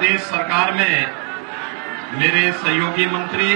प्रदेश सरकार में मेरे सहयोगी मंत्री,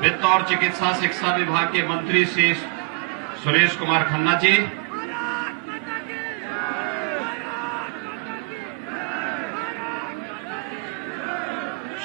वित्त और चिकित्सा शिक्षा विभाग के मंत्री श्री सुरेश कुमार खन्ना जी,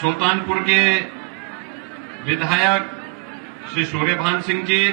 सुल्तानपुर के विधायक श्री सूर्यभान सिंह जी,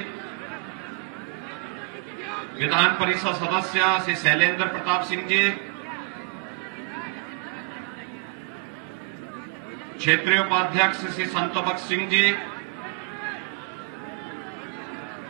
विधान परिषद सदस्य श्री शैलेंद्र प्रताप सिंह जी, क्षेत्रीय उपाध्यक्ष श्री संतोबख्श सिंह जी,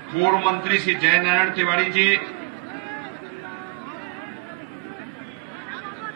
पूर्व मंत्री श्री जय नारायण तिवारी जी,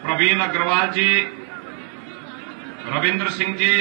प्रवीण अग्रवाल जी, रविंद्र सिंह जी,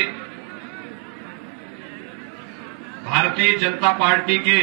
भारतीय जनता पार्टी के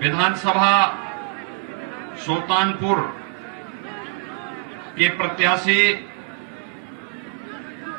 विधानसभा सुल्तानपुर के प्रत्याशी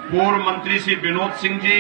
पूर्व मंत्री श्री विनोद सिंह जी,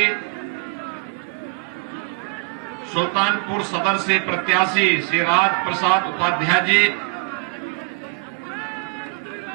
सुल्तानपुर सदर से प्रत्याशी श्री राज प्रसाद उपाध्याय जी,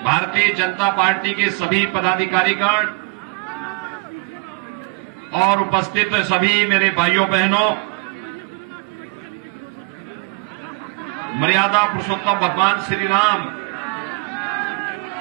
भारतीय जनता पार्टी के सभी पदाधिकारीगण और उपस्थित सभी मेरे भाइयों बहनों, मर्यादा पुरुषोत्तम भगवान श्री राम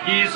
की इस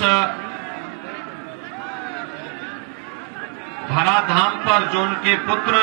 धराधाम पर जो उनके पुत्र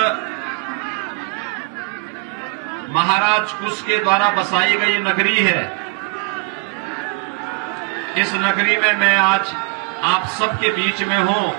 महाराज कुश के द्वारा बसाई गई नगरी है, इस नगरी में मैं आज आप सबके बीच में हूं।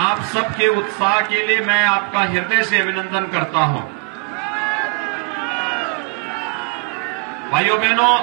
आप सबके उत्साह के लिए मैं आपका हृदय से अभिनंदन करता हूं। भाइयों बहनों,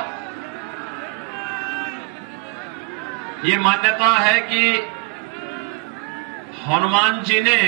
ये मान्यता है कि हनुमान जी ने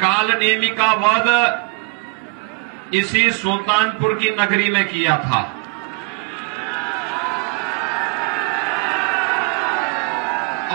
कालनेमी का वध इसी सुल्तानपुर की नगरी में किया था।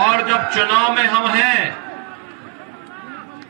और जब चुनाव में हम हैं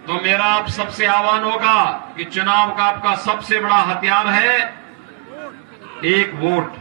तो मेरा आप सबसे आह्वान होगा कि चुनाव का आपका सबसे बड़ा हथियार है एक वोट।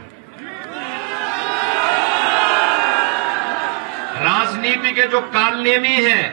राजनीति के जो कालनेमी हैं,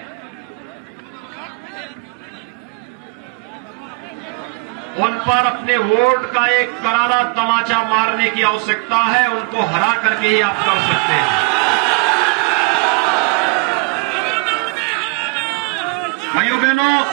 उन पर अपने वोट का एक करारा तमाचा मारने की आवश्यकता है। उनको हरा करके ही आप कर सकते हैं। भाइयों बहनों,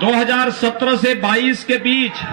2017 से 22 के बीच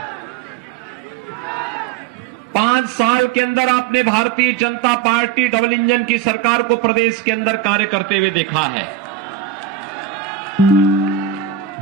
5 साल के अंदर आपने Bharatiya Janata party double engine की सरकार को प्रदेश के अंदर कार्य करते हुए देखा है।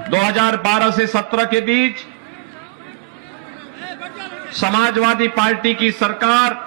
2012 से 17 के बीच समाजवादी पार्टी की सरकार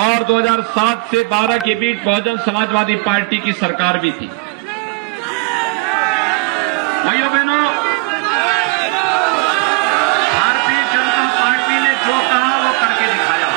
और 2007 से 12 के बीच बहुजन समाजवादी पार्टी की सरकार भी थी। भाइयों बहनों, भारतीय जनता पार्टी ने जो कहा वो करके दिखाया।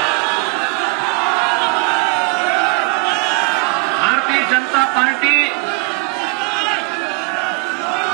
भारतीय जनता पार्टी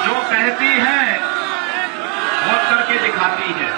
जो कहती है वो करके दिखाती है।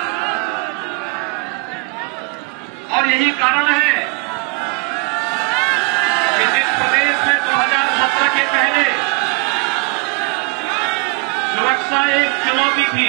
और यही कारण है कि जिस प्रदेश में 2017 के पहले सुरक्षा एक चुनौती थी,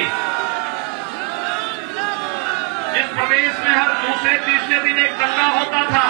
जिस प्रदेश में हर दूसरे तीसरे दिन एक दंगा होता था,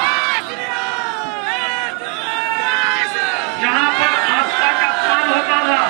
जहां पर आस्था का अपमान होता था,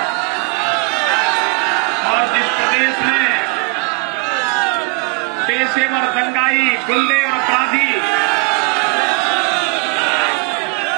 और जिस प्रदेश में पेशेवर दंगाई, गुंडे और अपराधी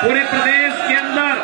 पूरे प्रदेश के अंदर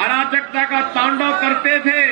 अराजकता का तांडव करते थे।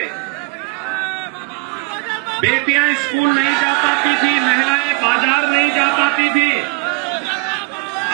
बेटियां स्कूल नहीं जा पाती थी, महिलाएं बाजार नहीं जा पाती थी।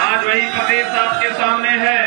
आज वही प्रदेश आपके सामने है।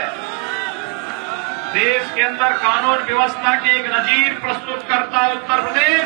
देश के अंदर कानून व्यवस्था की एक नजीर प्रस्तुत करता उत्तर प्रदेश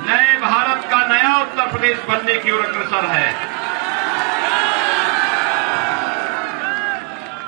नए भारत का नया उत्तर प्रदेश बनने की ओर अग्रसर है।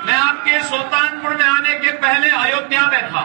मैं आपके सुल्तानपुर में आने के पहले अयोध्या में था।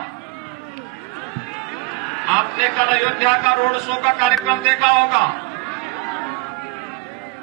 आपने कल अयोध्या का रोड शो का कार्यक्रम देखा होगा।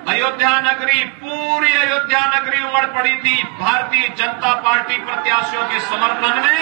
अयोध्या नगरी, पूरी अयोध्या नगरी उमड़ पड़ी थी भारतीय जनता पार्टी प्रत्याशियों के समर्थन में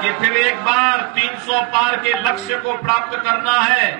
कि फिर एक बार 300 पार के लक्ष्य को प्राप्त करना है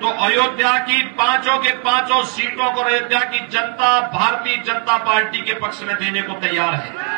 तो अयोध्या की पांचों के पांचों सीटों को अयोध्या की जनता भारतीय जनता पार्टी के पक्ष में देने को तैयार है।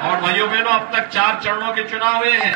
और भाइयों बहनों, अब तक 4 चरणों के चुनाव हुए हैं।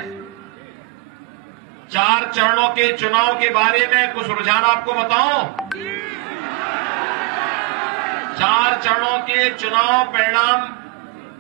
4 चरणों के चुनाव के बारे में कुछ रुझान आपको बताऊं। 4 चरणों के चुनाव परिणाम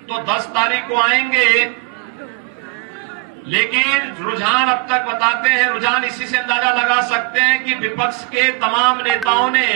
तो 10 तारीख को आएंगे, लेकिन रुझान अब तक बताते हैं। रुझान इसी से अंदाजा लगा सकते हैं कि विपक्ष के तमाम नेताओं ने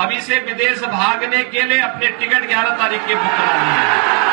अभी से विदेश भागने के लिए अपने टिकट 11 तारीख के बुक करा लिए हैं।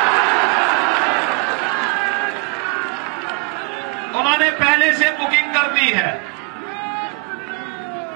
उन्होंने पहले से बुकिंग कर दी है।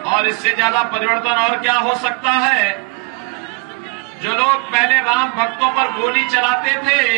और इससे ज्यादा परिवर्तन और क्या हो सकता है। जो लोग पहले राम भक्तों पर गोली चलाते थे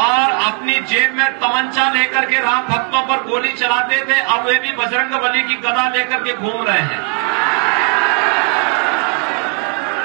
और अपनी जेब में तमंचा लेकर के राम भक्तों पर गोली चलाते थे, अब वे भी बजरंगबली की गदा लेकर के घूम रहे हैं।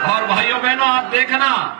और भाइयों बहनों, आप देखना,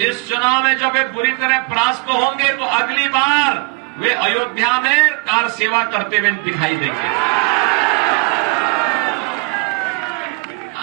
इस चुनाव में जब वे बुरी तरह परास्त होंगे तो अगली बार वे अयोध्या में कार सेवा करते हुए दिखाई देंगे।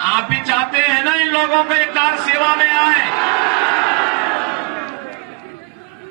आप भी चाहते हैं ना इन लोगों को एक कार सेवा में आए।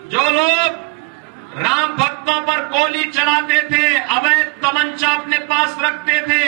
जो लोग राम भक्तों पर गोली चलाते थे, अवैध तमंचा अपने पास रखते थे,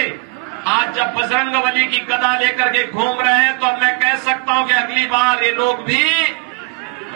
आज जब बजरंगबली की गदा लेकर के घूम रहे हैं तो अब मैं कह सकता हूं कि अगली बार ये लोग भी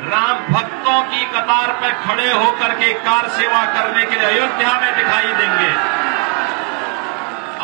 राम भक्तों की कतार पर खड़े होकर के कार सेवा करने के लिए अयोध्या में दिखाई देंगे।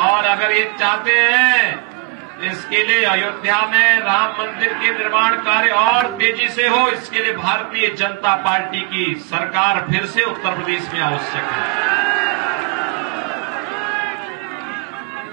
और अगर ये चाहते हैं इसके लिए अयोध्या में राम मंदिर के निर्माण कार्य और तेजी से हो, इसके लिए भारतीय जनता पार्टी की सरकार फिर से उत्तर प्रदेश में आवश्यक है।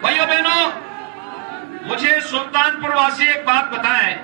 भाइयों बहनों, मुझे सुल्तानपुर वासी एक बात बताएं,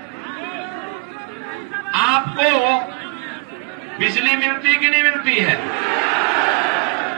आपको बिजली मिलती कि नहीं मिलती है?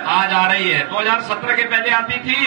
आज आ रही है, 2017 के पहले आती थी।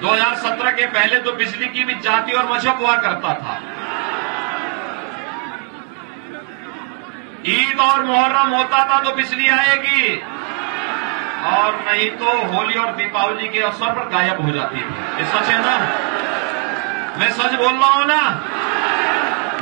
2017 के पहले तो बिजली की भी जाति और मजहब हुआ करता था। ईद और मुहर्रम होता था तो बिजली आएगी, और नहीं तो होली और दीपावली के अवसर पर गायब हो जाती थी। ये सच है ना? मैं सच बोल रहा हूं ना?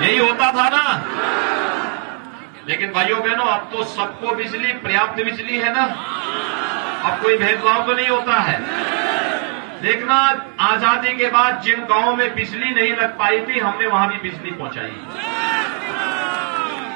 यही होता था ना? लेकिन भाइयों बहनों, अब तो सबको बिजली, पर्याप्त बिजली है ना। अब कोई भेदभाव तो नहीं होता है। देखना, आजादी के बाद जिन गांवों में बिजली नहीं लग पाई थी, हमने वहां भी बिजली पहुंचाई।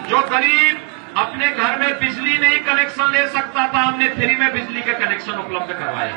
जो गरीब अपने घर में बिजली नहीं कनेक्शन ले सकता था, हमने फ्री में बिजली के कनेक्शन उपलब्ध करवाए।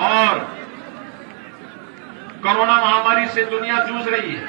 और कोरोना महामारी से दुनिया जूझ रही है।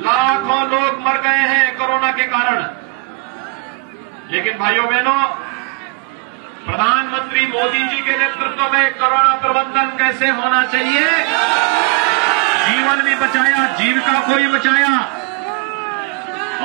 लाखों लोग मर गए हैं कोरोना के कारण। लेकिन भाइयों बहनों, प्रधानमंत्री मोदी जी के नेतृत्व में कोरोना प्रबंधन कैसे होना चाहिए, जीवन भी बचाया, जीविका को भी बचाया।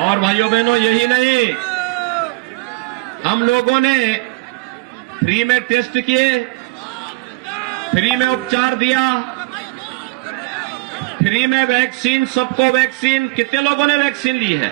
और भाइयों बहनों, यही नहीं, हम लोगों ने फ्री में टेस्ट किए, फ्री में उपचार दिया, फ्री में वैक्सीन, सबको वैक्सीन। कितने लोगों ने वैक्सीन ली है?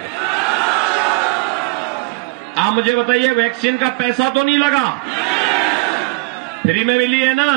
आप मुझे बताइए, वैक्सीन का पैसा तो नहीं लगा, फ्री में मिली है ना?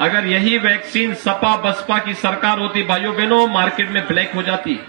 अगर यही वैक्सीन सपा बसपा की सरकार होती, भाइयों बहनों, मार्केट में ब्लैक हो जाती।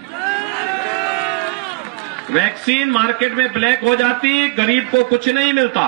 वैक्सीन मार्केट में ब्लैक हो जाती, गरीब को कुछ नहीं मिलता।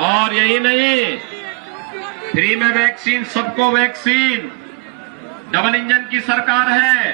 और यही नहीं, फ्री में वैक्सीन, सबको वैक्सीन। डबल इंजन की सरकार है,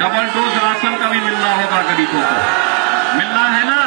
डबल डोज राशन का भी मिलना होगा गरीबों को। मिलना है ना?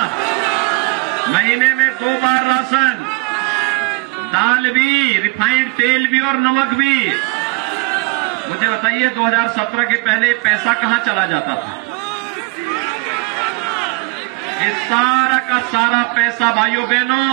महीने में 2 बार राशन, दाल भी, रिफाइंड तेल भी और नमक भी। मुझे बताइए, 2017 के पहले पैसा कहां चला जाता था? इस सारा का सारा पैसा भाइयों बहनों,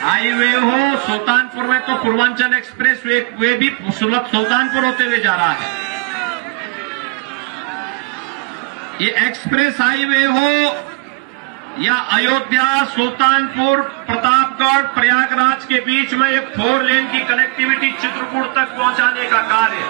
हाईवे हो, सुल्तानपुर में तो पूर्वांचल एक्सप्रेस वे भी सुलभ सुल्तानपुर होते हुए जा रहा है। ये एक्सप्रेस हाईवे हो या अयोध्या, सुल्तानपुर, प्रतापगढ़, प्रयागराज के बीच में एक 4 लेन की कनेक्टिविटी चित्रकूट तक पहुंचाने का कार्य,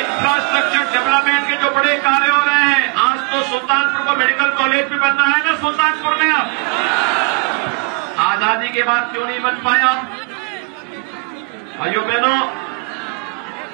इंफ्रास्ट्रक्चर डेवलपमेंट के जो बड़े कार्य हो रहे हैं। आज तो सुल्तानपुर को मेडिकल कॉलेज भी बन रहा है ना सुल्तानपुर में। अब आजादी के बाद क्यों नहीं बन पाया? भाइयों बहनों,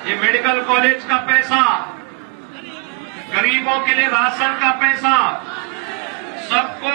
ये मेडिकल कॉलेज का पैसा, गरीबों के लिए राशन का पैसा, सबको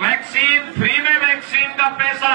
वैक्सीन, फ्री में वैक्सीन का पैसा,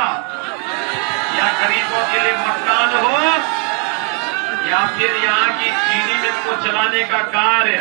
या गरीबों के लिए मकान हो, या फिर यहाँ की चीनी मिल को चलाने का कार्य,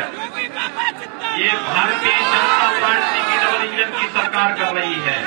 ये भारतीय जनता पार्टी की डबल इंजन की सरकार कर रही है।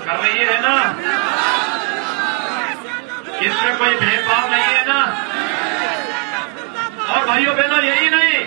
कर रही है ना? इसमें कोई भेदभाव नहीं है ना? और भाइयों बहनों, यही नहीं,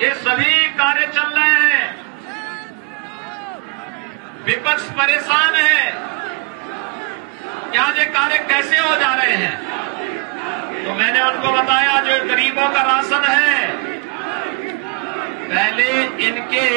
ये सभी कार्य चल रहे हैं। विपक्ष परेशान है, क्या ये कार्य कैसे हो जा रहे हैं? तो मैंने उनको बताया, जो गरीबों का राशन है, पहले इनके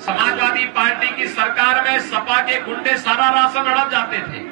समाजवादी पार्टी की सरकार में सपा के गुंडे सारा राशन हड़प जाते थे।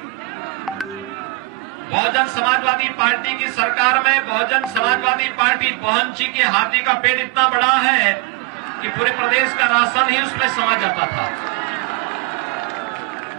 बहुजन समाजवादी पार्टी की सरकार में बहुजन समाजवादी पार्टी बहन जी के हाथी का पेड़ इतना बड़ा है कि पूरे प्रदेश का राशन ही उसमें समा जाता था।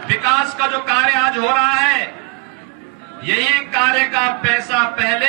विकास का जो कार्य आज हो रहा है, यही कार्य का पैसा पहले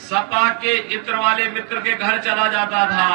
सपा के इत्र वाले मित्र के घर चला जाता था।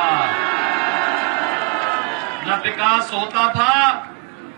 न विकास होता था,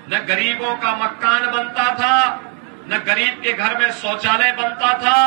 न गरीबों का मकान बनता था, न गरीब के घर में शौचालय बनता था,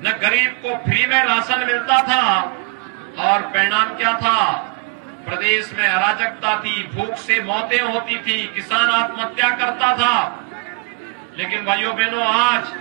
न गरीब को फ्री में राशन मिलता था। और परिणाम क्या था? प्रदेश में अराजकता थी, भूख से मौतें होती थी, किसान आत्महत्या करता था। लेकिन भाइयों बहनों, आज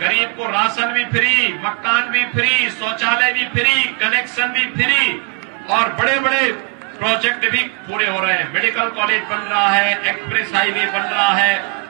गरीब को राशन भी फ्री, मकान भी फ्री, शौचालय भी फ्री, कनेक्शन भी फ्री, और बड़े बड़े प्रोजेक्ट भी पूरे हो रहे हैं। मेडिकल कॉलेज बन रहा है, एक्सप्रेस हाईवे बन रहा है,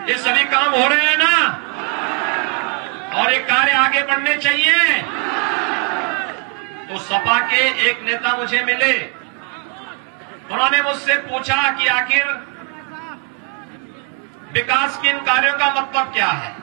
ये सभी काम हो रहे हैं ना? और ये कार्य आगे बढ़ने चाहिए। तो सपा के एक नेता मुझे मिले, उन्होंने मुझसे पूछा कि आखिर विकास के इन कार्यों का मतलब क्या है?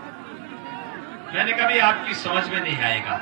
मैंने कभी आपकी समझ में नहीं आएगा।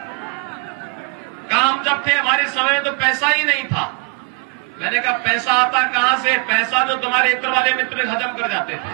काम जब थे हमारे समय तो पैसा ही नहीं था। मैंने कहा पैसा आता कहां से? पैसा जो तुम्हारे इत्र वाले मित्र हजम कर जाते थे।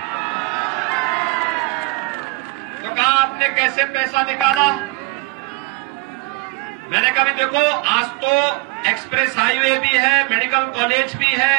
तो कहा आपने कैसे पैसा निकाला? मैंने कहा देखो, आज तो एक्सप्रेस हाईवे भी है, मेडिकल कॉलेज भी है,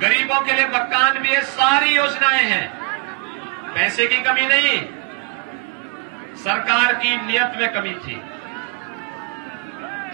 गरीबों के लिए मकान भी है, सारी योजनाएं हैं। पैसे की कमी नहीं, सरकार की नियत में कमी थी।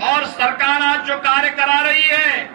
और सरकार आज जो कार्य करा रही है,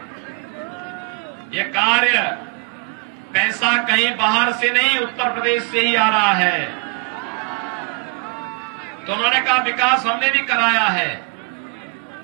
ये कार्य पैसा कहीं बाहर से नहीं, उत्तर प्रदेश से ही आ रहा है। तो उन्होंने कहा विकास हमने भी कराया है।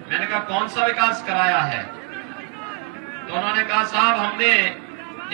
मैंने कहा कौन सा विकास कराया है? तो उन्होंने कहा साहब हमने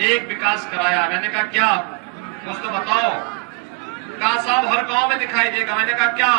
एक विकास कराया। मैंने कहा क्या? कुछ तो बताओ। कहा साहब हर गांव में दिखाई देगा। मैंने कहा क्या?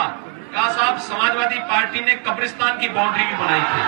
कहा साहब समाजवादी पार्टी ने कब्रिस्तान की बाउंड्री भी बनाई थी।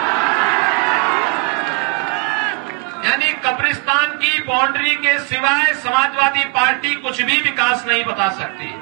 यानी कब्रिस्तान की बाउंड्री के सिवाय समाजवादी पार्टी कुछ भी विकास नहीं बता सकती।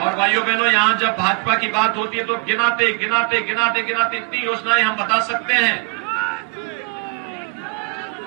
और भाइयों बहनों, यहां जब भाजपा की बात होती है तो गिनाते गिनाते गिनाते गिनाते इतनी योजनाएं हम बता सकते हैं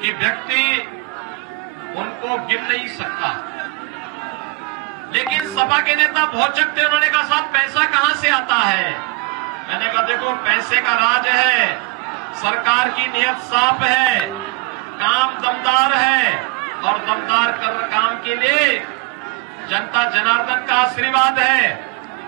कि व्यक्ति उनको गिन नहीं सकता। लेकिन सपा के नेता बहुत चकते, उन्होंने कहा साहब पैसा कहां से आता है? मैंने कहा देखो पैसे का राज है, सरकार की नियत साफ है, काम दमदार है, और दमदार काम के लिए जनता जनार्दन का आशीर्वाद है।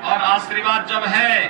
और आशीर्वाद जब है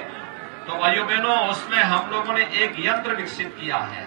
तो भाइयों बहनों, उसमें हम लोगों ने एक यंत्र विकसित किया है।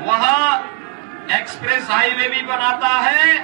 वह एक्सप्रेस हाईवे भी बनाता है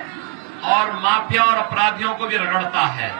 और माफिया और अपराधियों को भी रगड़ता है।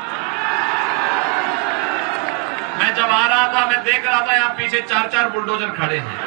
मैं जब आ रहा था, मैं देख रहा था यहां पीछे 4-4 बुलडोजर खड़े हैं।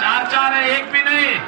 4-4 है, एक भी नहीं।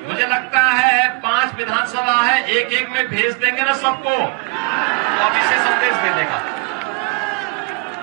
मुझे लगता है 5 विधानसभा है, एक एक में भेज देंगे ना सबको, तो अब इसे संदेश दे देगा।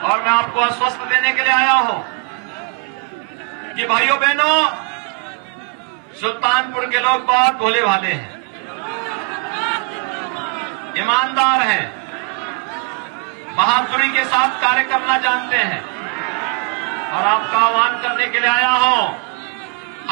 और मैं आपको आश्वस्त देने के लिए आया हूं कि भाइयों बहनों, सुल्तानपुर के लोग बहुत भोले भाले हैं, ईमानदार हैं, बहादुरी के साथ कार्य करना जानते हैं। और आपका आह्वान करने के लिए आया हूं,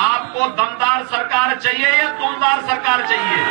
आपको दमदार सरकार चाहिए या तुमदार सरकार चाहिए?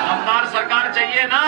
दमदार सरकार चाहिए ना?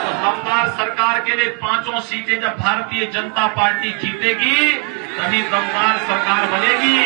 तो दमदार सरकार के लिए 5 सीटें जब भारतीय जनता पार्टी जीतेगी तभी दमदार सरकार बनेगी।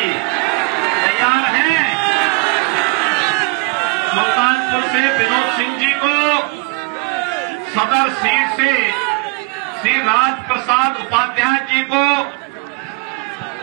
तैयार हैं? सुल्तानपुर से विनोद सिंह जी को सदर सीट से श्री राज प्रसाद उपाध्याय जी को,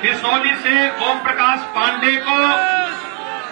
हिसोली से ओम प्रकाश पांडे को,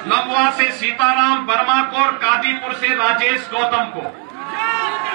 लबुआ से सीताराम वर्मा को और कादीपुर से राजेश गौतम को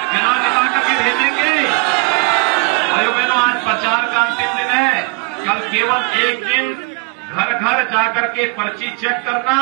चुनाव जिता करके भेजेंगे। भाइयों बहनों, आज प्रचार का अंतिम दिन है। कल केवल एक दिन घर घर जाकर के पर्ची चेक करना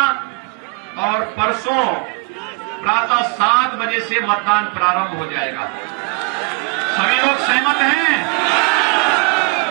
और परसों प्रातः 7 बजे से मतदान प्रारंभ हो जाएगा। सभी लोग सहमत हैं?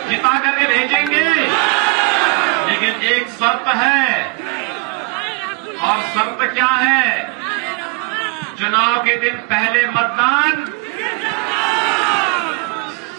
जिता करके भेजेंगे, लेकिन एक शर्त है। और शर्त क्या है? चुनाव के दिन पहले मतदान।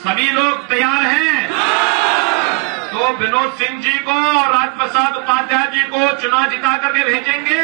सभी लोग तैयार हैं? तो विनोद सिंह जी को और राजप्रसाद उपाध्याय जी को चुनाव जिता करके भेजेंगे।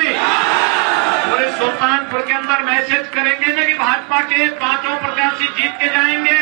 पूरे सुल्तानपुर के अंदर मैसेज करेंगे ना कि भाजपा के 5 प्रत्याशी जीत के जाएंगे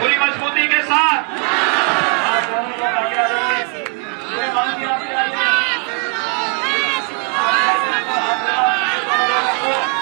पूरी मजबूती के साथ।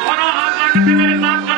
दोनों हाथ मेरे साथ